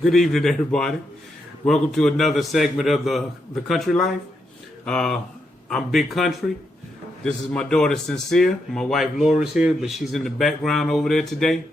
Good evening, everybody. Welcome to another segment of the Country Life. I'm Big Country. This is my daughter, Sincere. My wife, Laura's here, but she's in the background over there today.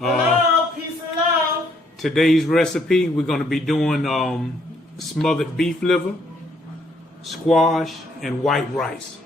Hello, peace and love. Today's recipe, we're going to be doing smothered beef liver, squash, and white rice.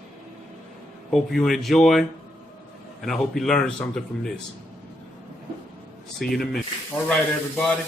Hope you enjoy, and I hope you learn something from this. See you in a minute. All right, everybody.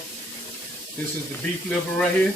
This is the beef liver right here.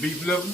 Beef liver.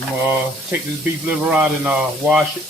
I'm going to take this beef liver out and wash it.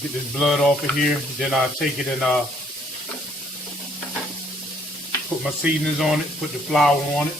Get this blood off of here. Then I'll take it and put my seasonings on it, put the flour on it.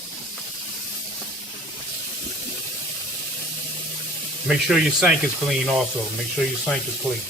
Make sure your sink is clean also. Make sure your sink is clean.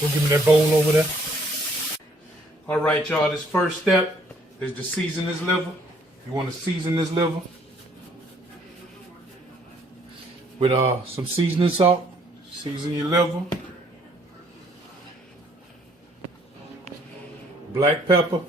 Go give me that bowl over there. All right, y'all, this first step is to season this liver. You want to season this liver with some seasoning salt. Season your liver. Black pepper.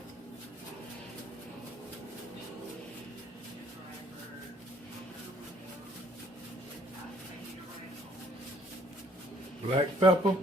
Black pepper.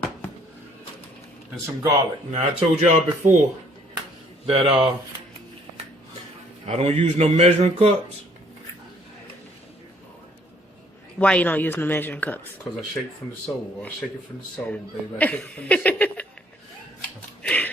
And some garlic. Now, I told y'all before that I don't use no measuring cups. Why you don't use no measuring cups? Because I shake from the soul. I shake it from the soul, baby. I shake it from the soul.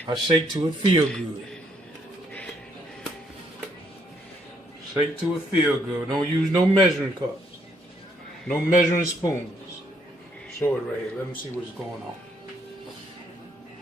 I shake till it feel good. Shake till it feel good. Don't use no measuring cups. No measuring spoons. Show it right here. Let me see what's going on.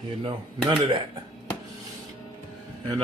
You know, none of that. And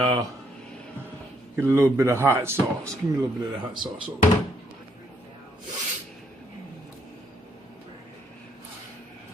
get a little bit of hot sauce. Give me a little bit of the hot sauce over there.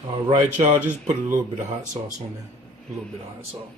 All right, y'all, just put a little bit of hot sauce on there. A little bit of hot sauce.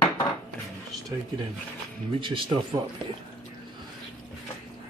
And just take it in. Mix your stuff up here.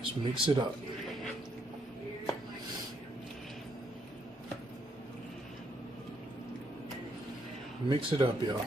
Just mix it up. Mix it up, y'all.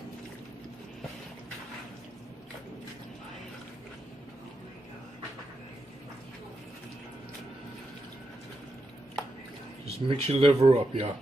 Just mix your liver up, y'all.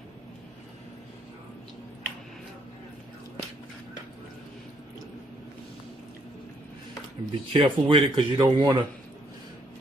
And be careful with it because you don't want to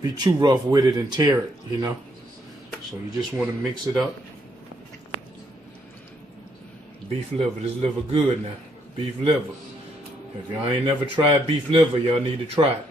be too rough with it and tear it, you know. So you just want to mix it up. Beef liver, this liver good now. Beef liver. If y'all ain't never tried beef liver, y'all need to try it.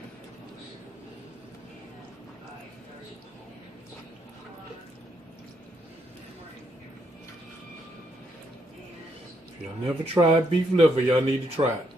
If y'all never tried beef liver, y'all need to try it.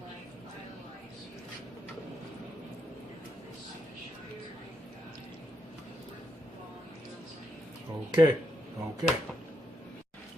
Okay, okay.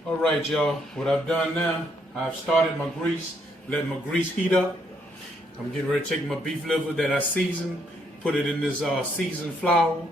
All right, y'all, what I've done now, I've started my grease, letting my grease heat up. I'm getting ready to take my beef liver that I seasoned, put it in this seasoned flour,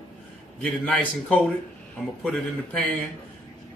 get it nice and coated. I'm gonna put it in the pan.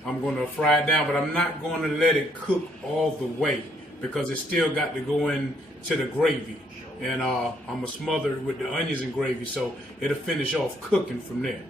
I'm gonna fry it down, but I'm not gonna let it cook all the way because it's still got to go into the gravy. And I'm gonna smother it with the onions and gravy so it'll finish off cooking from there.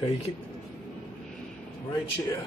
Take it right here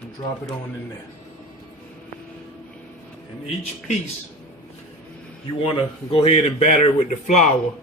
and drop it on in there. And each piece, you want to go ahead and batter it with the flour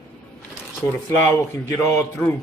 so the flour can get all through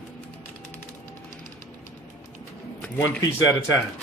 one piece at a time.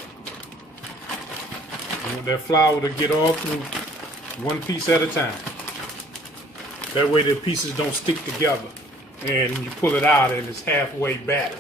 You want that flour to get all through one piece at a time. That way the pieces don't stick together and you pull it out and it's halfway battered.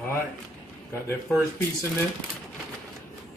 Alright, got that first piece in there.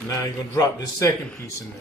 Now you're going to drop this second piece in there.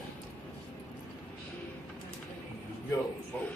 go, folks.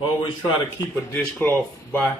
Always try to keep a dishcloth by,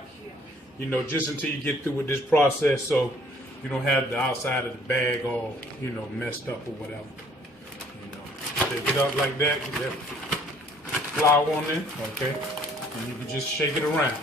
you know, just until you get through with this process, so you don't have the outside of the bag all, you know, messed up or whatever. You know, take it up like that, get that flour on there, okay, and you can just shake it around.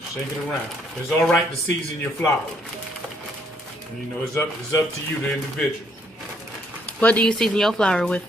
Shake it around. It's all right to season your flour. You know, it's up to you, the individual. What do you season your flour with?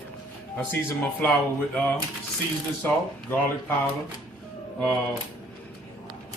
I season my flour with seasoning salt, garlic powder,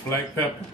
black pepper.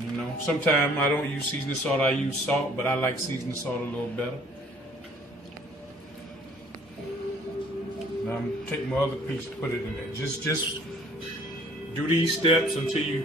You know, sometimes I don't use seasoning salt, I use salt, but I like seasoning salt a little better. Now I'm gonna take my other piece and put it in there. Just do these steps until you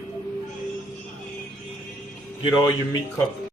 get all your meat covered.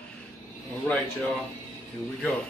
All right, y'all, here we go.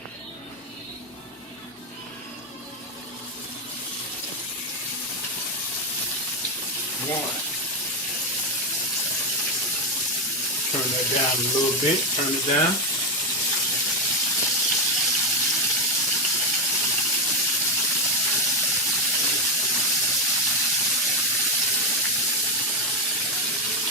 One. Turn that down a little bit. Turn it down.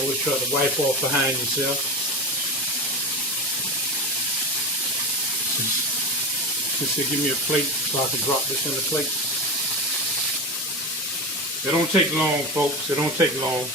Always try to wipe off behind yourself. Just give me a plate so I can drop this in the plate. It don't take long, folks. It don't take long.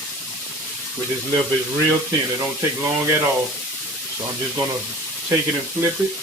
With this liver, it's real thin. It don't take long at all. So I'm just gonna take it and flip it.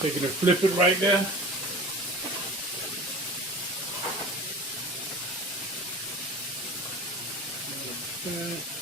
Take it and flip it right there.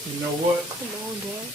You know what? Come on, Dad.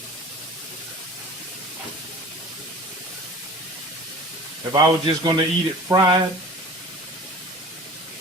If I was just going to eat it fried,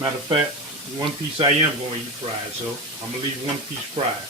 matter of fact, one piece I am going to eat fried, so I'm going to leave one piece fried.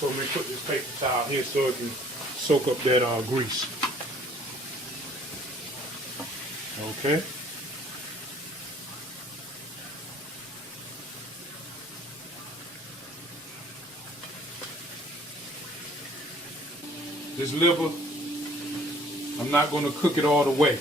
So let me put this paper towel here so it can soak up that grease. Okay. This liver, I'm not going to cook it all the way.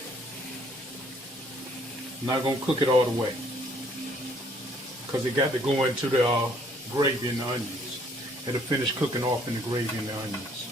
I'm not going to cook it all the way. Because it got to go into the gravy and the onions. It'll finish cooking off in the gravy and the onions.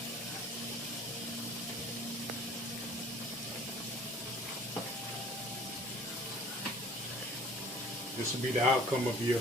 This will be the outcome of your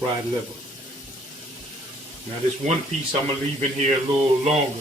fried liver. Now this one piece I'm going to leave in here a little longer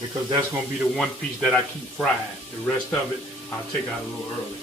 because that's going to be the one piece that I keep fried. The rest of it I'll take out a little early.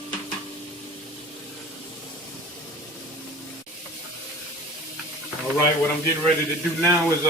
Alright, what I'm getting ready to do now is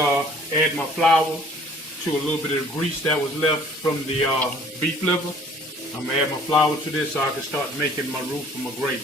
add my flour to a little bit of the grease that was left from the beef liver. I'm going to add my flour to this so I can start making my roux for my gravy.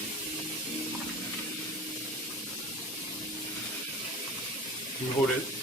You hold it.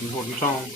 You hold the tongs.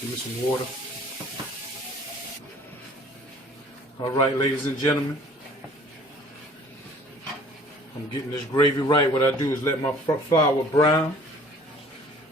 Give me some water. All right, ladies and gentlemen. I'm getting this gravy right. What I do is let my flour brown.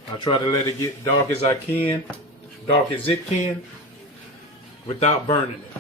I try to let it get dark as I can, dark as it can, without burning it.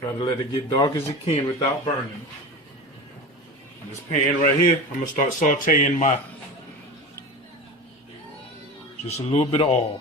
Try to let it get dark as it can without burning it. In this pan right here, I'm going to start sauteing my, just a little bit of oil.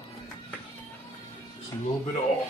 Just a little bit of oil.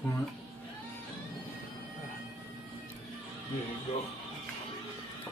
Right. There you go.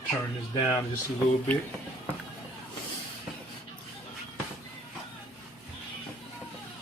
Turn this down just a little bit.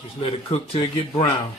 Just let it cook till it get brown.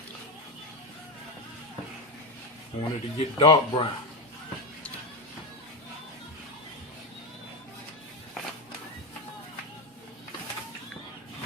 I want it to get dark brown.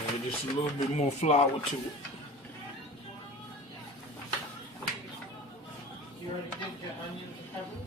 Add just a little bit more flour to it. You already did your onions and peppers?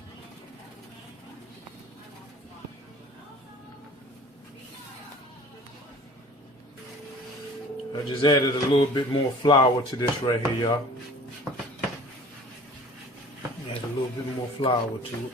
I just added a little bit more flour to this right here, y'all. Add a little bit more flour to it.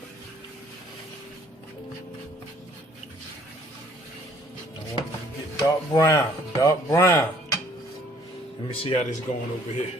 I want it to get dark brown, dark brown. Let me see how this is going over here.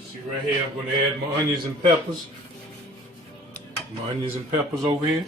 See right here, I'm going to add my onions and peppers. My onions and peppers over here.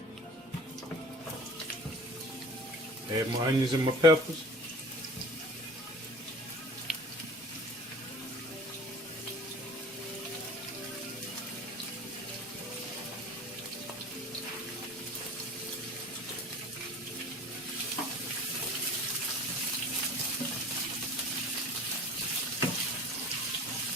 Add my onions and my peppers.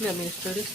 You want me to stir this?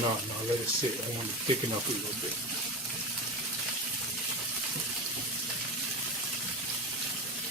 No, let it sit. I want it to thicken up a little bit.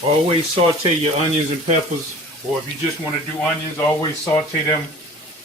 Always saute your onions and peppers, or if you just want to do onions, always saute them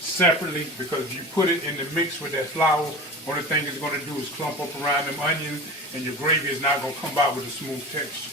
separately, because if you put it in the mix with that flour, only thing it's going to do is clump up around them onions, and your gravy is not going to come out with a smooth texture.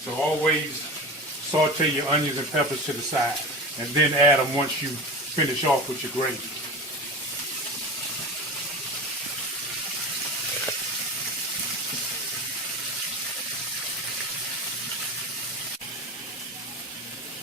So always saute your onions and peppers to the side, and then add them once you finish off with your gravy.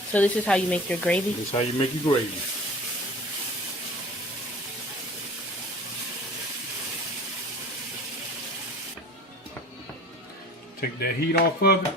So this is how you make your gravy? This is how you make your gravy. Take that heat off of it.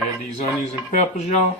Add these onions and peppers, y'all.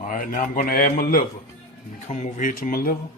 Alright, now I'm going to add my liver. Let me come over here to my liver.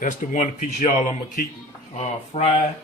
That's the one piece, y'all, I'm going to keep fried.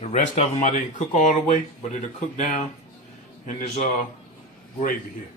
The rest of them I didn't cook all the way, but it'll cook down in this gravy here.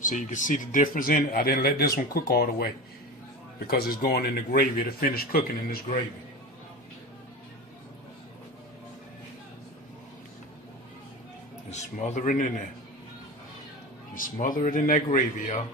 So you can see the difference in it. I didn't let this one cook all the way, because it's going in the gravy to finish cooking in this gravy. And smother it in there. You smother it in that gravy, y'all.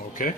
Okay.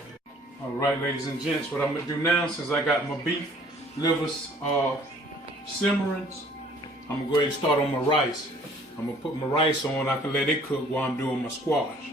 All right, ladies and gents, what I'm gonna do now, since I got my beef livers simmering, I'm gonna go ahead and start on my rice. I'm gonna put my rice on. I can let it cook while I'm doing my squash.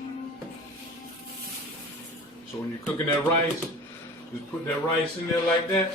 So when you're cooking that rice, just put that rice in there like that.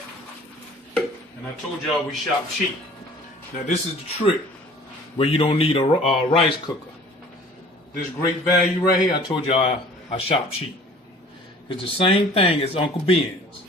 And I told y'all we shop cheap. Now this is the trick where you don't need a rice cooker. This great value right here, I told y'all I shop cheap. It's the same thing as Uncle Ben's.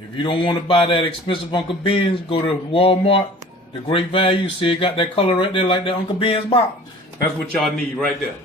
If you don't want to buy that expensive Uncle Ben's, go to Walmart. The great value, see it got that color right there like that Uncle Ben's box. That's what y'all need right there.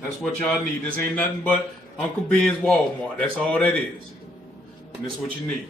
That's what y'all need. This ain't nothing but Uncle Ben's Walmart. That's all that is. And this is what you need.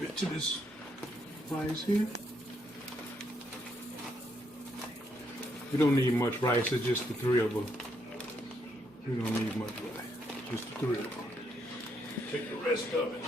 bit to this rice here. We don't need much rice, it's just the three of us. We don't need much rice, just the three of us. Take the rest of it,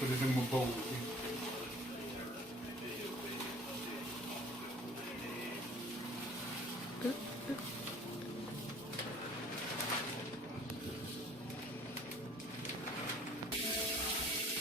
put it in my bowl here.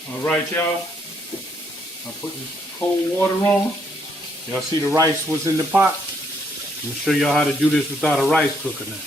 All right, y'all. I put this cold water on. Y'all see the rice was in the pot? I'm gonna show y'all how to do this without a rice cooker now.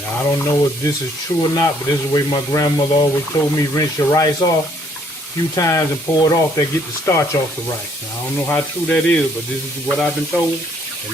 Now I don't know if this is true or not, but this is the way my grandmother always told me: rinse your rice off a few times and pour it off. That get the starch off the rice. Now I don't know how true that is, but this is what I've been told, and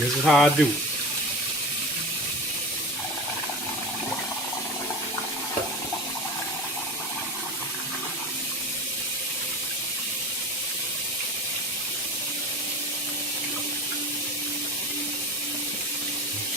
this is how I do it.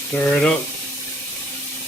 Stir it up.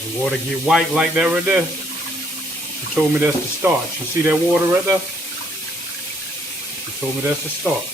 The water get white like that right there. She told me that's the starch. You see that water right there? She told me that's the starch.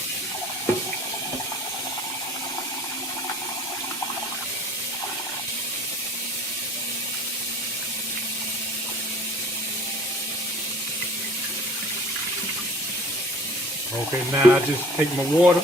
Okay, now I just take my water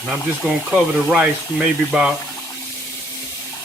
and I'm just gonna cover the rice maybe about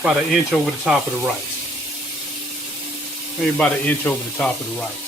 an inch over the top of the rice. Maybe about an inch over the top of the rice.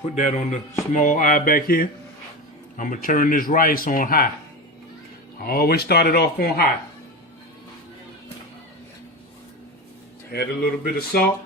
Put that on the small eye back here. I'm gonna turn this rice on high. I always start it off on high. Add a little bit of salt.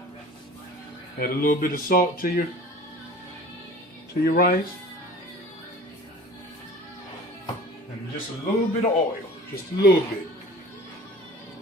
Add a little bit of salt to your rice. And just a little bit of oil. Just a little bit.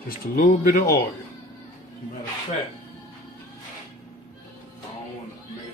Just a little bit of oil. As a matter of fact,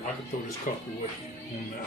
I can throw this cup away now.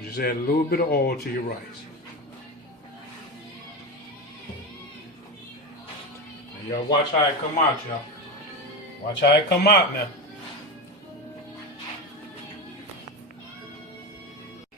Just add a little bit of oil to your rice. Y'all watch how it come out, y'all. Watch how it come out now.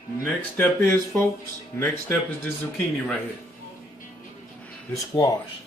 Next step is, folks, next step is this zucchini right here. This squash.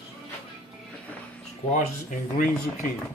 Squash and green zucchini.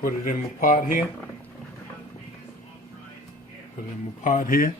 Put it in my pot here. Put it in my pot here.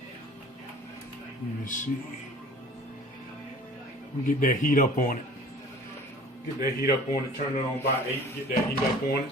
Let me see. Get that heat up on it. Get that heat up on it, turn it on by 8, get that heat up on it.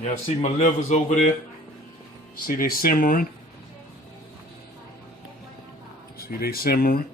Y'all see my livers over there? See they simmering? See they simmering?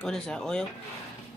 What is that, oil?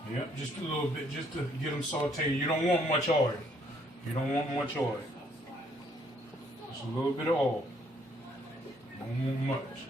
Yep, just a little bit, just to get them sauteed. You don't want much oil. You don't want much oil. Just a little bit of oil. Don't want much.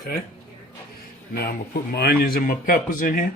Okay. Now I'm gonna put my onions and my peppers in here.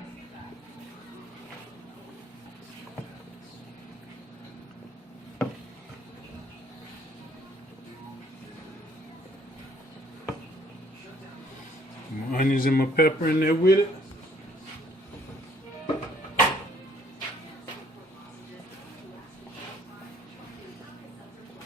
My onions and my pepper in there with it.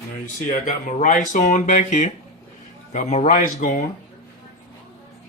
Now you see I got my rice on back here. Got my rice going.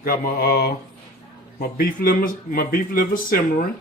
Got my beef liver simmering.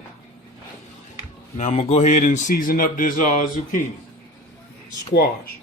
Now I'm gonna go ahead and season up this zucchini, squash.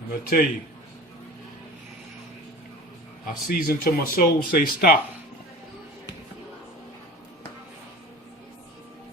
And I tell you, I season till my soul say stop.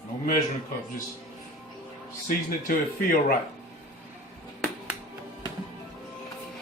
No measuring cup, just season it till it feel right.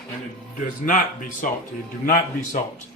And it does not be salty. It do not be salty.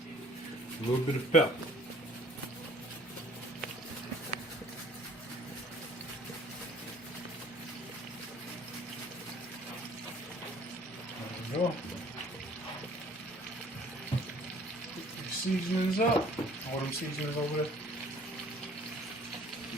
A little bit of pepper. seasonings up. All them seasonings over there.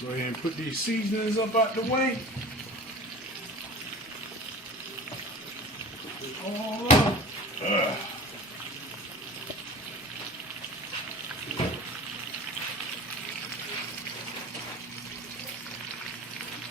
Go ahead and put these seasonings up out the way. Put it all up.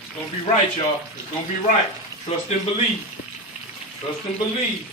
It's gonna be right, y'all. It's gonna be right. Trust and believe. Trust and believe.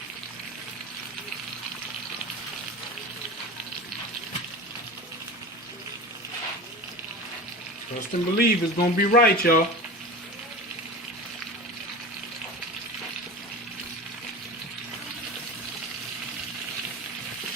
Trust and believe it's gonna be right, y'all.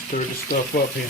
Stir the stuff up here.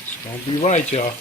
It's gonna be right, y'all.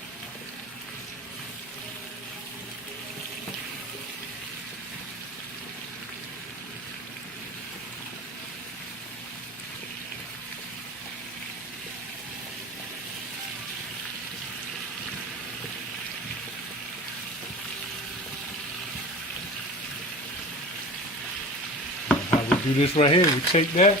How we do this right here, we take that,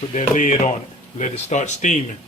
put that lid on it, let it start steaming.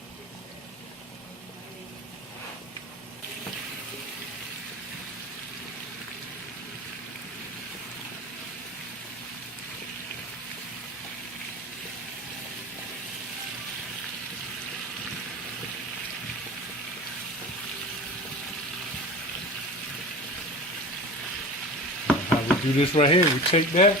Do this right here, we take that,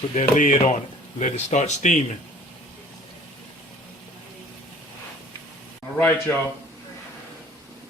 put that lid on it, let it start steaming. Alright, y'all,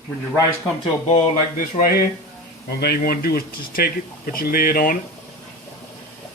when your rice come to a boil like this right here, one thing you want to do is just take it, put your lid on it,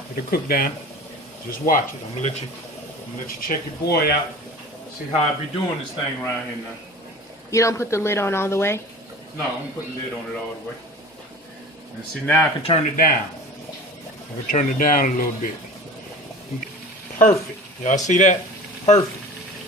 let it cook down, just watch it. I'm gonna let you check your boy out, see how I be doing this thing around here now. You don't put the lid on all the way? No, I'm gonna put the lid on it all the way. And see, now I can turn it down. I can turn it down a little bit. Perfect. Y'all see that? Perfect.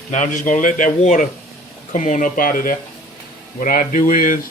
Now I'm just going to let that water come on up out of there. What I do is,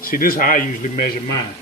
see, this is how I usually measure mine.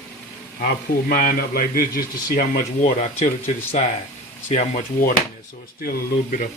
I'll pull mine up like this just to see how much water. I tilt it to the side. See how much water in there. So it's still a little bit of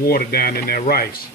water down in that rice.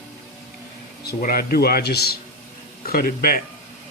So what I do, I just cut it back.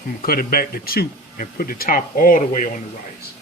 I'm going to cut it back to 2. And put the top all the way on the rice.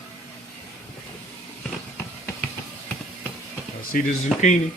Now see the zucchini?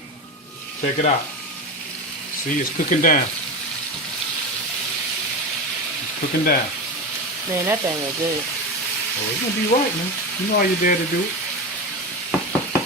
Check it out. See, it's cooking down. It's cooking down. Man, that thing is good. Oh, it's gonna be right, man. You know how you're there to do it.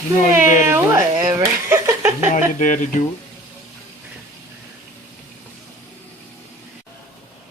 You know Man, how you're there to do whatever. it. You know how you're there to do it.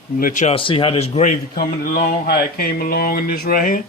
I'm gonna let y'all see how this gravy coming along, how it came along in this right here.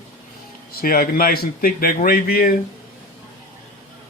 See how nice and thick that gravy is?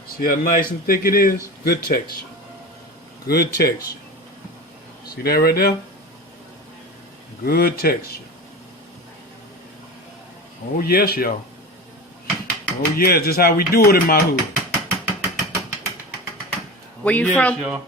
See how nice and thick it is? Good texture. Good texture. See that right there? Good texture. Oh yes, y'all. Oh yeah, just how we do it in my hood. Where you from? Y'all.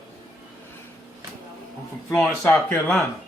I'm from Florence, South Carolina.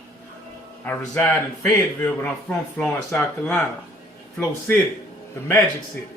I reside in Fayetteville, but I'm from Florence, South Carolina. Flow City, the Magic City.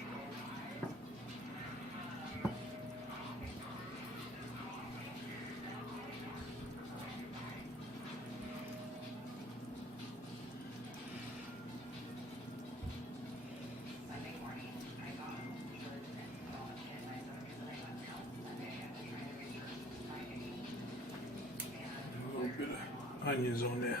Onions on there.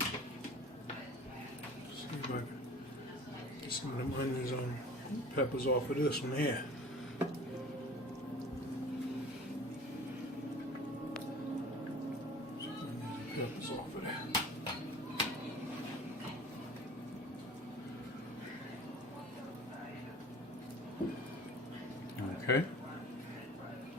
See if I can get some of them onions on, peppers off of this one here. Peppers off of that. Okay.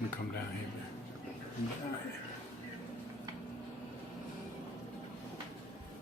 Let me come down here, man.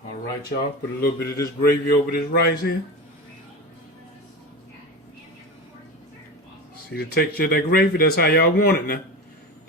All right, y'all. Put a little bit of this gravy over this rice here. See the texture of that gravy? That's how y'all want it now.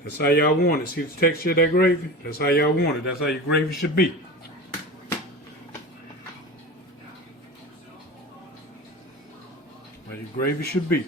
That's how y'all want it. See the texture of that gravy? That's how y'all want it. That's how your gravy should be. How your gravy should be.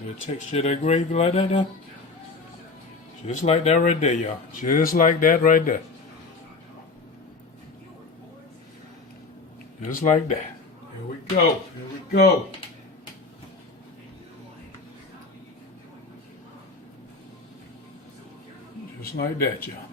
The texture of that gravy like that now. Just like that right there, y'all. Just like that right there. Just like that. Here we go. Here we go. Just like that, y'all.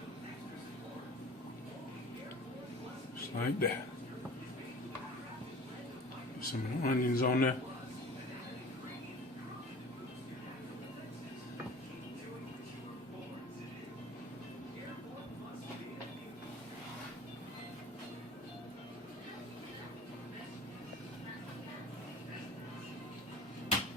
Just like that. Put some of the onions on there.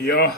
Yeah.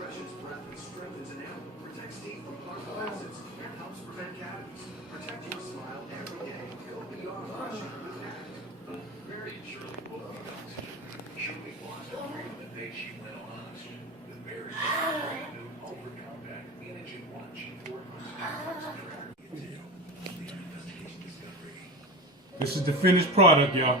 This is the finished product, y'all.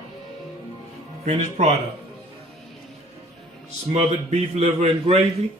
Finished product. Smothered beef liver and gravy,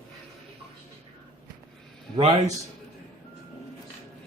rice,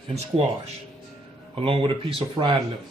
and squash, along with a piece of fried liver.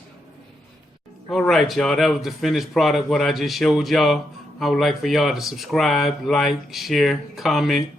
All right, y'all. That was the finished product, what I just showed y'all. I would like for y'all to subscribe, like, share, comment,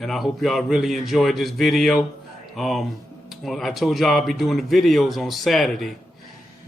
and I hope y'all really enjoyed this video. Well, I told y'all I'll be doing the videos on Saturday,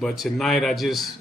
but tonight I just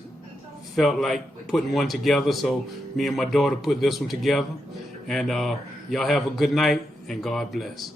felt like putting one together, so me and my daughter put this one together. And y'all have a good night, and God bless.